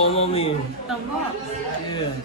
Oh, mommy. Tama. Yes.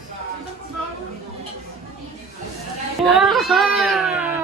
Wow!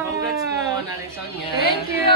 Congrats po, Nanay Sonia. Thank you!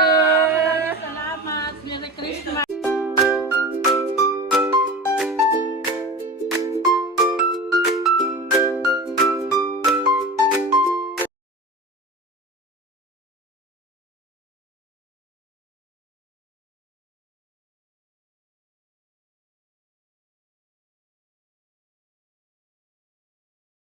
Salamat! Merry Christmas!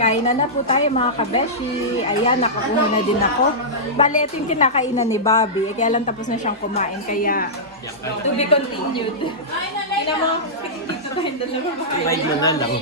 Kainan na po tayo mga kabeshi. Ayan, nakakuha na din ako. Bale, ito yung kinakainan ni Bobby. Kaya lang tapos na siyang kumain. Kaya, to be continued. Kaya mo, dito tayong dalawa. Five mo na lang.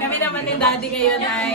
Kami naman ni Daddy ngayon ay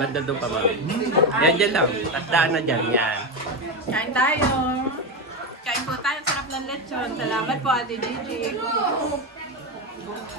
Banda doon pa, mami. Yan, dyan lang. Tasdaan na dyan. Yan. kain tayo. Kain po tayo. Sarap ng lechon. Salamat po, Ate Gigi.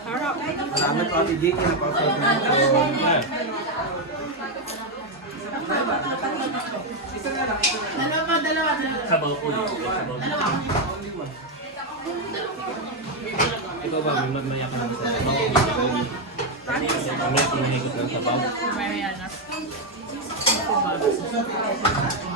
Harap. Salamat po Ate Gigi na pausaw ko. Sabaw po. Ikaw ba, may magmaya ka lang sa sabaw? Kami, pinahigit lang sabaw. Mariana.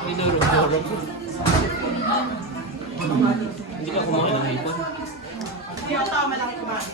Dinuro-duro. Hindi ka kumain ng hipon. Hindi ako tao malaki kumain.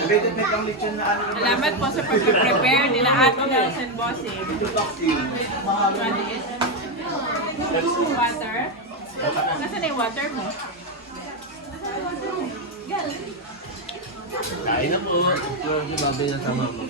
Related na itong lechon na ano. Salamat po sa pag-prepare nila Ate Nelson Bossing. Water? Nasaan na yung water mo? Kain na po. Yung babay na sa mama.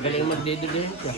Galing magdidilihin siya.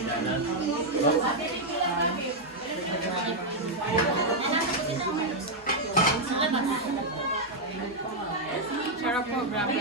grabe.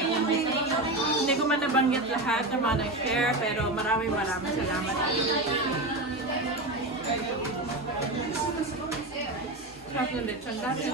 Hindi ko man nabanggit lahat ng mga nag-share, pero maraming salamat. Sarap ng lechon dati.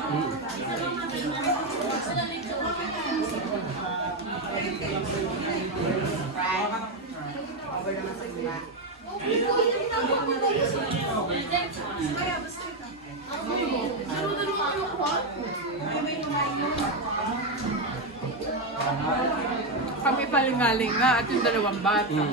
Kami palingalinga at yung dalawang bata.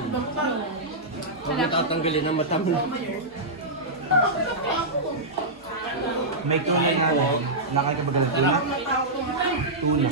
Huwag mo tatanggalin ang mata mo. May tuna nga lang. Nakain ka ba ng tuna? Tuna.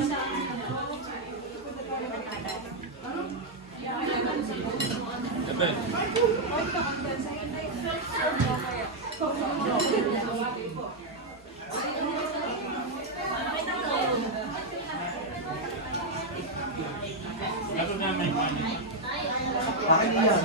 Akin yan.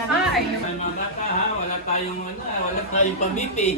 Ay! Ay mga bata ha, wala tayong pamiti.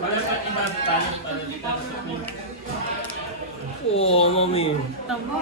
Wala pa iba tayo para dito sa film. Oh, mami. Tama.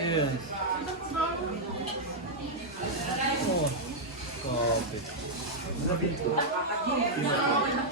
Yes. Oh. Copy.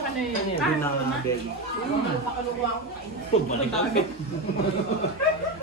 Ano yun? Binabel. Balik kami.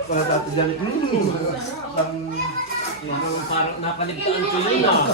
Para dati dyan. Parang nakaligtaan ko yun ah.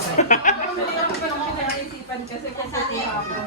Pinag-isipan kasi hapon.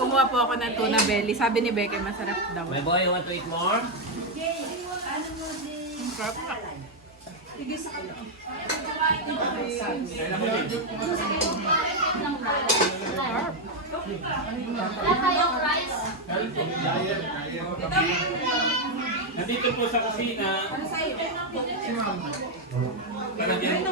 Kumuha po ako ng tuna belly. Sabi ni Becky, masarap daw. My boy, you want to eat more? Sarap na. Nandito po sa kusina. Palagyan,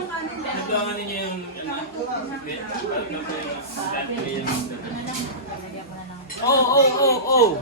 nagduangan ninyo yung... Oh!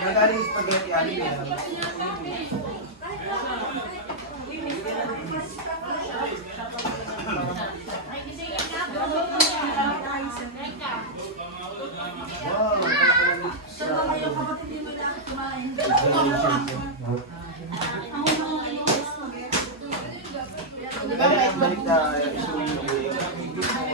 Nagaling spaghetti ali yan.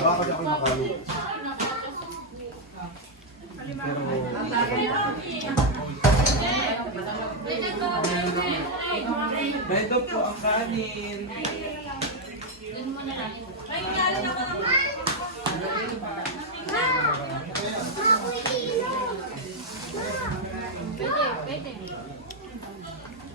Bakit ako nakalog? Beto po ang kanin.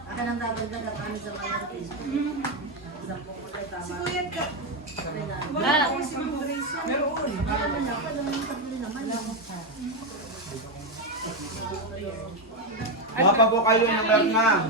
Akan ang dadagdag at kami sa mga si Kuya ka. Baka po kayo ng Bernang.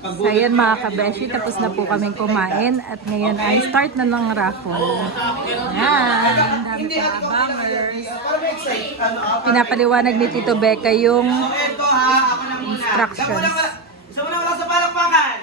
So ayan mga kabeshi, tapos na po kaming kumain at ngayon ay start na ng raffle. Ayan, ang dami pang abangers. Para may excite. Pinapaliwanag ni Tito Becca yung Ito ha, ako na muna. instructions. Sa muna sa palakpakan.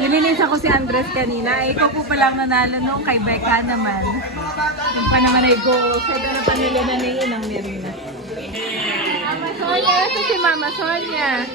Nilinis ako si Andres kanina. Ikaw po palang nanalo nung kay Becca naman. Yung pa naman ay go. Sabi na pa nila na ng Mirna. Mama Sonia! Ito si Mama Sonia.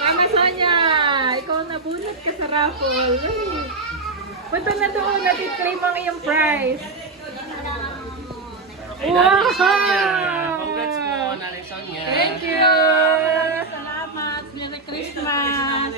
Mama Sonia! Ikaw nabunot ka sa raffle. Ay, punta na doon at i-claim ang iyong prize. Wow! Congrats po, Nanay Sonia. Thank you! Salamat. Merry Christmas.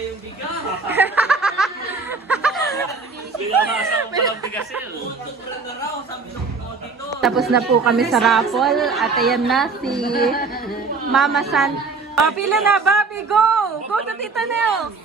Tapos na po kami sa raffle at ayan na si Mama San. Oh, pila na, Bobby! Go! Go to Tita Nels!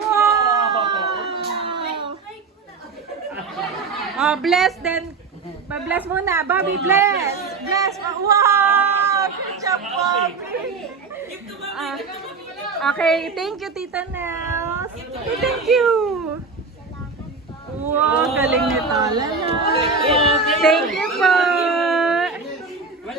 Wow! Oh, bless then. Bless muna. Bobby, bless. Bless. Wow! Good job, Bobby. Okay, thank you, Tita Nels. Thank you. Wow, galing ni Tala na. Thank you po.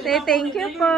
Say thank you po.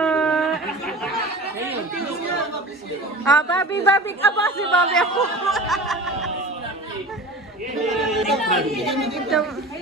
Bobby. Aba, si Bobby ako.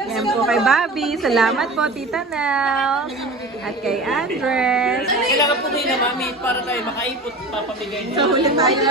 Yan po kay Bobby. Salamat po, Tita Nels. At kay Andres. Kailangan po din na mami para tayo makaipot papamigay niyo. So, huli tayo.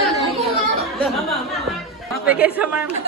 Bigay sa mama.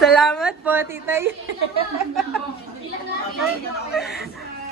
Salamat po, Tita.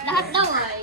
Lahat daw ay.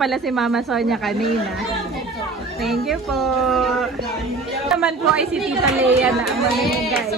Pala si Mama Sonia kanina. Thank you po. Naman po ay si Tita Lea na ang mamimigay.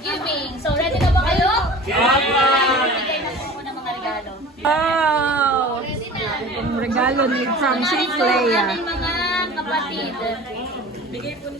Giving. So, ready na ba kayo? Bigay na po muna mga regalo. Oh! Ready na. Ang regalo ni from St. Ito Lea. aming mga kapatid.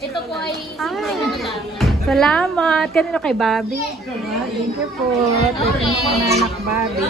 Ito po ay simple na lang. Salamat. Kanino kay Bobby? Thank you po. Thank you po na anak Bobby.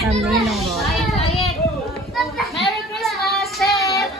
From Ninong Roy. Quiet. Merry Christmas, Seth!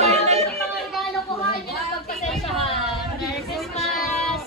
Mga regalo ko kayo ng pagpasensyahan. Merry Christmas!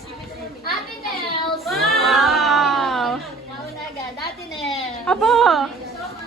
Happy Nels! Wow! Nauna agad. Ate Nels! Abo!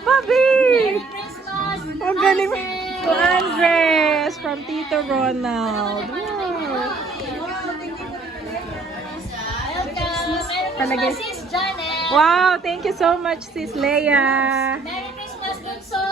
Bobby! Merry Christmas! Ang galing mo. Ate! To Andres from Tito Ronald. Wow! Welcome! Merry Talagay. Christmas, Sis Janet! Wow! Thank you so much, Sis Leia. Merry Christmas, Bunso!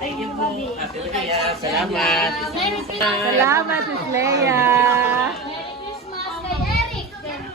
Thank you po. Ate Lea, salamat. Merry Christmas! Salamat, Sis Leia. Merry Christmas kay Eric! Nanay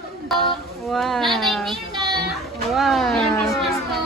Wow! Tina! Merry Wow! Christmas po!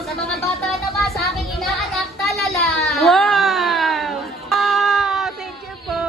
Sa mga bata naman, sa aking inaanak, Talala! Wow! Wow! Thank you po!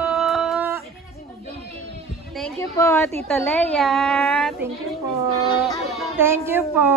Thank you po, Tita Leia. Thank you po. Thank you po.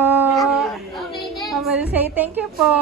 Okay, next! Mama will say thank you po.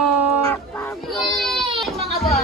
Yay! Mga ba?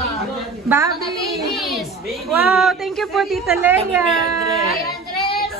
Bobby! Babies! Wow! Thank you po, Tita Leia. Kay Andres!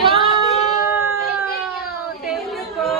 Wow! Thank you po,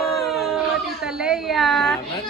Tita Leia.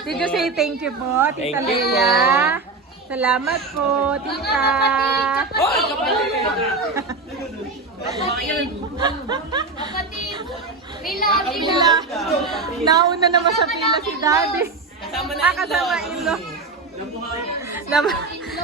Did you say thank you po, Tita Thank you Leia? Salamat po, Tita. Kapatid! Pila! Pila. Nauna naman sa pila si Daddy. Kasama ilo.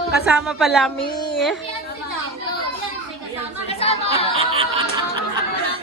Kasama pala mi.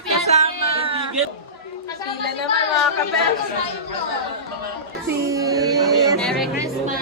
Kasama. Pila naman mga kapes. Sis. Merry Christmas!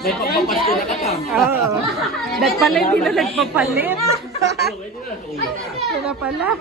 May papapasto na ka pa. Oo. Nagpalit, hindi na nagpapalit. Sila pala.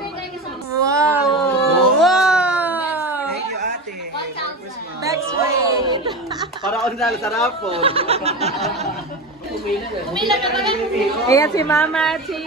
Wow! Wow! Thank you, ate. Next wait. Para on na sa rapon. Umila na ba lang? Ayan si Mama Chi.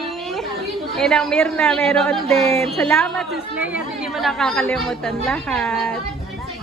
Inang Mirna, meron din. Salamat, Sis Leia. Hindi mo nakakalimutan lahat.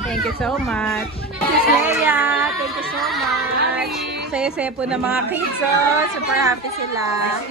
Thank you so much. Sis Leia, thank you so much. Saya-saya po ng mga kids. Oh. Super happy sila.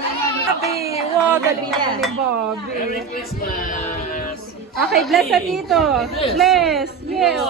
Bobby, wow, galing naman ni Bobby. Merry Christmas. Okay, bless sa dito. Bless. Yeah.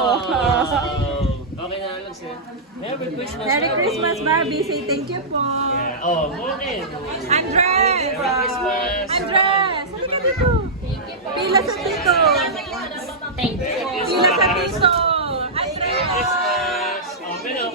Okay na lang sir. Merry Christmas. Merry Christmas, Bobby. Say thank you po. Yeah. Oh, morning. Andres! Christmas. Andres! Halika dito. Pila sa tito. Thank you. Pila sa tito. Andres! Christmas. Oh, pero.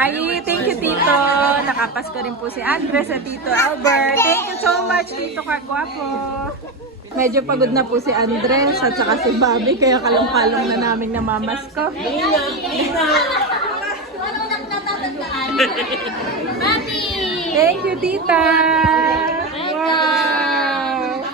Ay, thank you, Tito. Nakapasko rin po si Andres at Tito Albert. Thank you so much, Tito Kagwapo. Medyo pagod na po si Andres at saka si Bobby, kaya kalong-kalong na naming namamasko. Ano natatandaan? Mami! Thank you, Tita. Wow.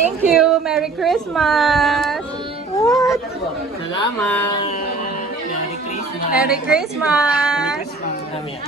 Thank you. Merry Christmas. What? Salamat. Merry Christmas. Merry Christmas. mamaya.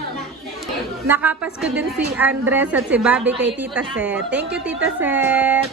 Nakapasko din si Andres at si Bobby kay Tita Seth. Thank you, Tita Seth.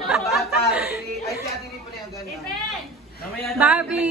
Bata, ay si Ate Ripo na yung ganyan. Bobby!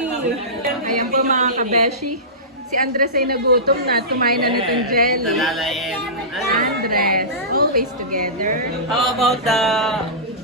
Ayan po mga kabeshi. Si Andres ay nagutom na at kumain na nitong jelly. Lalay and Andres, always together. How about the...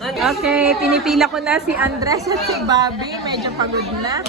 Okay, pinipila ko na si Andres at si Bobby. Medyo pagod na.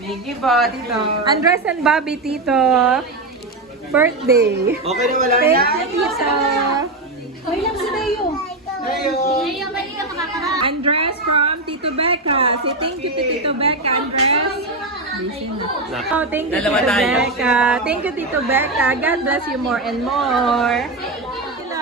Biggie ba, Tito? Andres and Bobby, Tito. Birthday. Okay na, wala Thank na. you, Tito. Hoy lang si Dayo. Andres from Tito Becca. Say thank you to Tito Becca, Andres. Oh, thank you, Dalawa Tito tayo. Becca. Thank you, Tito Becca. God bless you more and more. Sila.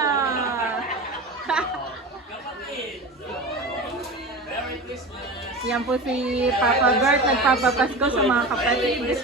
Yan po si Papa Bert, nagpapapasko sa mga kapatid.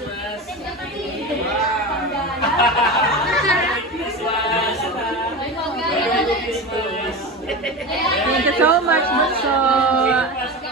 Thank you so much, Bunso.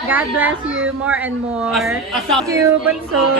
God bless you more and more. Thank you, Bunso.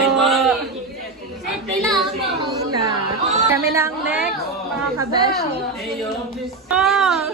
Tina. Kami na ang next, mga kabeshi. Oh!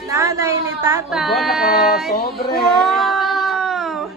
Nanay ni tatay. Sobre. Wow!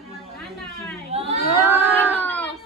Wow!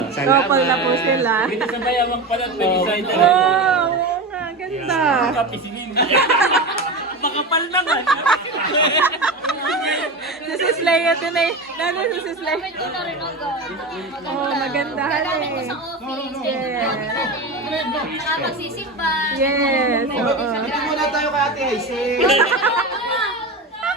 Couple na po sila. Dito sa bayawang pala at designer. Wow! Oo nga, ganda. Kapisingin. Makapal naman. Si Sis Leia din eh. Nano si Sis Leia? Oh, magandahan eh. Magsisimba. Yes. Oo. Dito muna tayo kay Ate Hazel.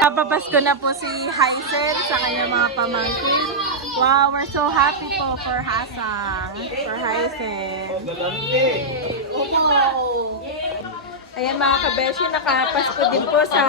Papapasko na po si Haisen sa kanyang mga pamangkin. Wow, we're so happy po for Hasang. For Haisen. Galante. Ayan mga kabeshi, nakapasko din po sa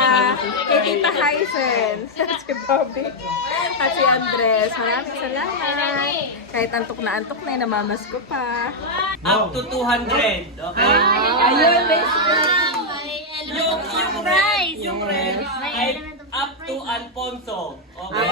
kay Tita Haisen. Si Bobby at si Andres. Maraming salamat. Kahit antok na, namamasko pa. Up to 200. Okay? Ayun, base Yung red. Yung red. Ay up to Alfonso. Okay?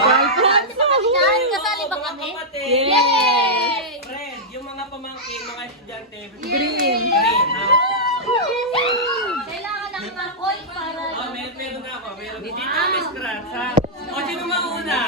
Kasali ba kami? Kapatid. Yay! Red. Yung mga pamangkin, mga estudyante. Green. Green. Ha? Kailangan ng markol para... Oh, meron na ako. Meron. Hindi namin scratch, ha? O, sino mauna?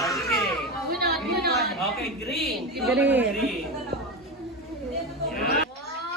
Okay. Okay, green. Green. Green.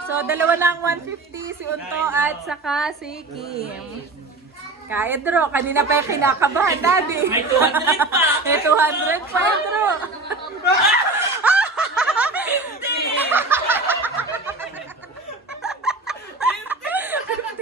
So, dalawa na ang 150, si Unto at saka si Kim. Kaedro, kanina pa yung kinakabahan, Daddy. May 200 pa. May 200 pa, Edro.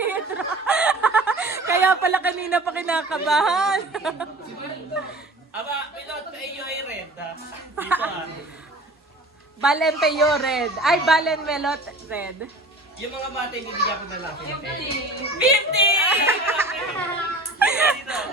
Edro. Kaya pala kanina pa kinakabahan. Aba, pilot sa iyo ay red, ha? Dito, ha? Balen Peyo red. Ay, Balen Melot red. Yung mga bata yung bibigyan ko na lang. 50!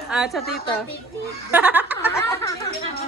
Ah, sa tito.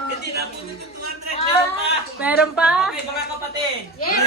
Hindi na po nito 200. Meron pa. Meron pa? Okay, mga kapatid. Yes!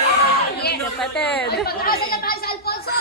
Kapatid. Pagkakasal na tayo sa Alfonso!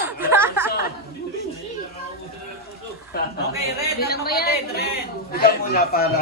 Okay, red ang kapatid. Red. Ito muna para.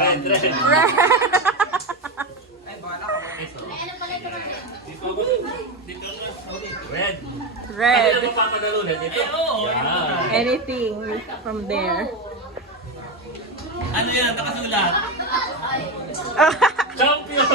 Red. Red. Eh, oo. Anything from there. Ano yan? Nakasulat. Champion!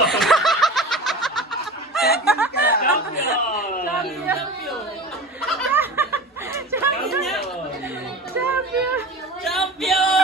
Champion! Champion!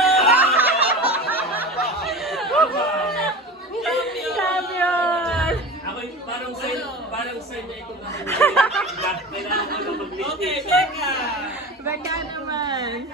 Champion! Parang sign na ito na kailangan ko na Okay, Becca! Baka naman.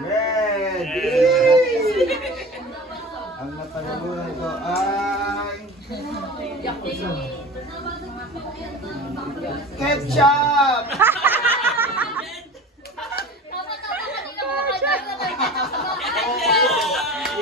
Red. Ang napanalunan ko ay... Ketchup!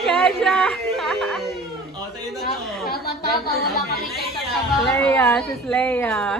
Kesha! O, sa'yo na to. Tama-tama, wala kami kayo sa taba. Leia, sis Leia.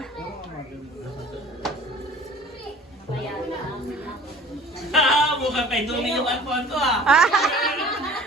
Mukhang kay Dumi yung Alfonso, ha?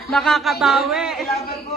Makakabawi. Kailangan ko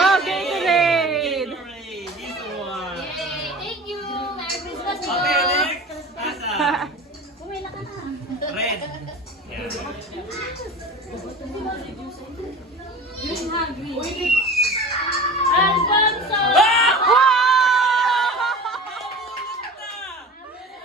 Oh, Gatorade! Gatorade. This one. Yay! Thank you! Merry Christmas po! Okay, next. Asa? Pumila ka na. Red. Yan. Alfonso!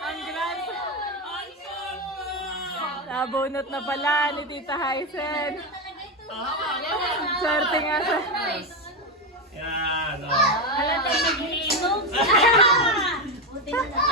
Ang grand! Nabunot na pala ni Tita Hysen. Swerte nga sa... Yan. Halata nag-iinom. Buti na lang.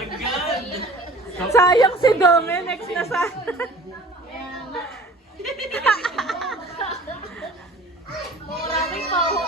Agad. Sayang si Dome, next na sa... Maraming pa ako.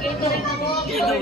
Catering ako. Ito.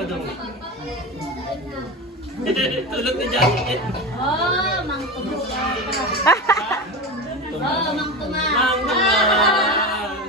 Tulog na jacket. Oh, Mang Tuma. Oh, Mang Tuma. Mang Tuma.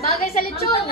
Bagay sa lechon.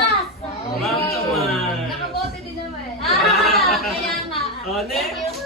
Mang Tuma. Nakabote din naman. Kaya nga. Oh, next.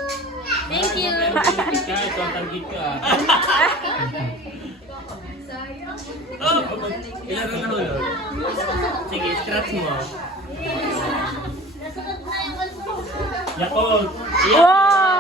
Thank you. Kahit tatangkit ka. Oh, ilan na nahulog? Sige, scratch mo. Nasunod na yung Alfonso. Yakult. Wow!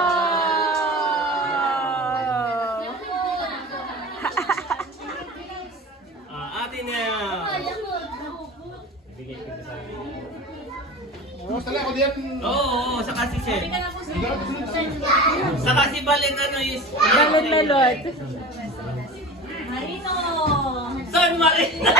Atin na. Bigay ko sa akin. Oo, saka si Shen. Saka si Balen ano is... Balon melot. Marino. San Marino!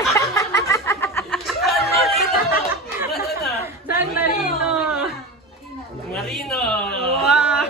San Marino! Basta na? San Marino. Marino! Wow!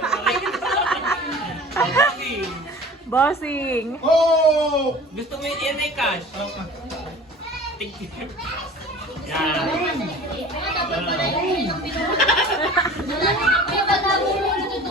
Bossing. Bossing. Gusto mo yung EMA cash? Thank you. Yan.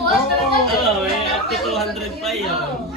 Oo, may up to 200 pa yun.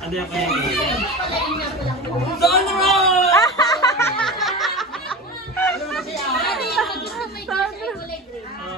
Ano yung kaya yun? Don Roll!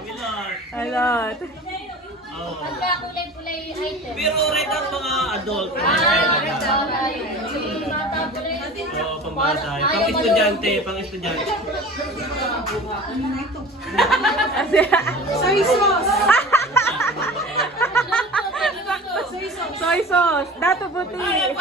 Milot. Alot. Oo. Kulay-kulay item. Pero red ang mga adult. Oo, pambata. Pang-estudyante, pang-estudyante. Soy sauce. Soy sauce. Dato buti.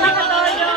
Nakatoyo.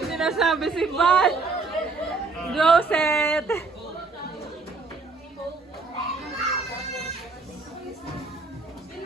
Sinasabi si Bat. Go set.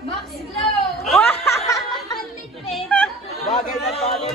Max Glow! Bagay na bagay.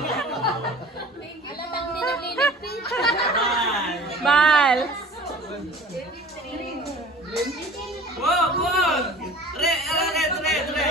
Alatang din nagliligpit. Mal. Wag, wag! Red.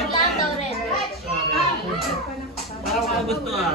Lang daw rin. Parang mga gusto ah.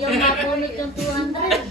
Yung napunod yung 200.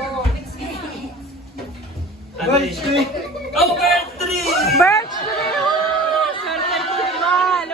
Oo. Birch tree! Oh, birch tree! Birch tree. Swerte si Mal.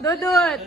Dudut.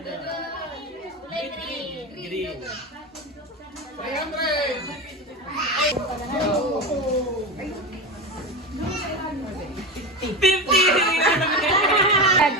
Kulay green. Green. 50!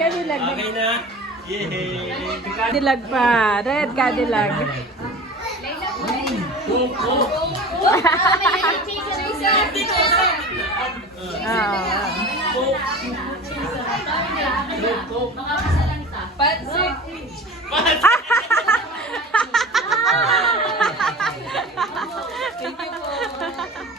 Cadillac. Okay na? Yay! Cadillac pa. Red Cadillac.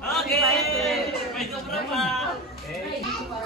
Okay! May sobra pa!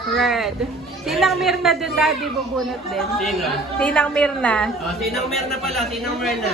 Red. Sinang Mirna din, Daddy, bubunot din. Sino? Sinang Mirna. Oh, sinang Merna pala, sinang Merna.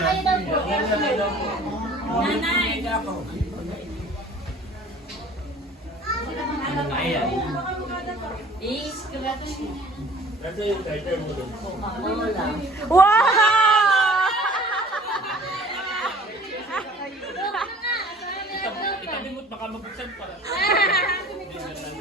Ayan. Kasi yung title mo doon. Wow! Itabi mo't baka mabuksan pa.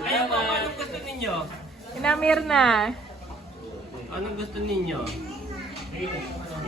Ayun po, anong gusto ninyo? Sinang Mirna. Anong gusto ninyo?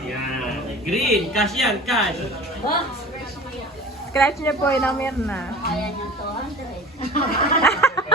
Yan. Green, cash yan, cash. Scratch niyo po, Inang Mirna. Ayan yung 200.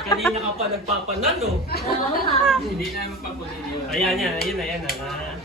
Kanina ka pa nagpapanalo. Oo nga. Hindi na magpapuli. Ayan yan, ayan na.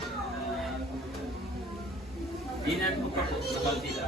Dinan mo pa po sa kaldila.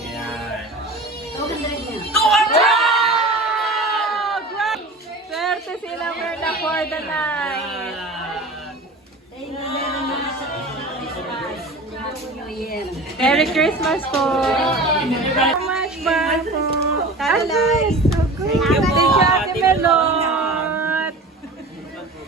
Yan. Swerte sila Merna for the night. Merry Christmas po. So much fun po. Alas, so good. Thank you, Ate Melot.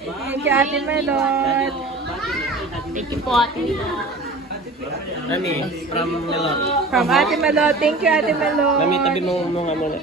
Thank you, Ate Melot. Thank you po, Ate Mila. Nami, from Melot. From Ate Melot. Thank you, Ate Melot. Nami, tabi mo nga muna.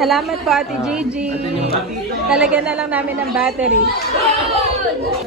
Salamat po, Ate Gigi. Talagyan na lang namin ng battery.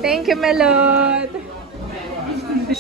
Thank you, Melot.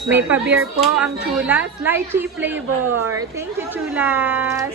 May pa-beer po ang Chulas. Lychee flavor. Thank you, Chulas.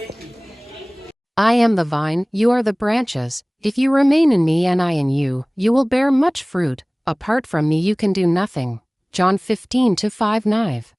I am the vine, you are the branches. If you remain in me and I in you, you will bear much fruit. Apart from me you can do nothing. John 15:5-9.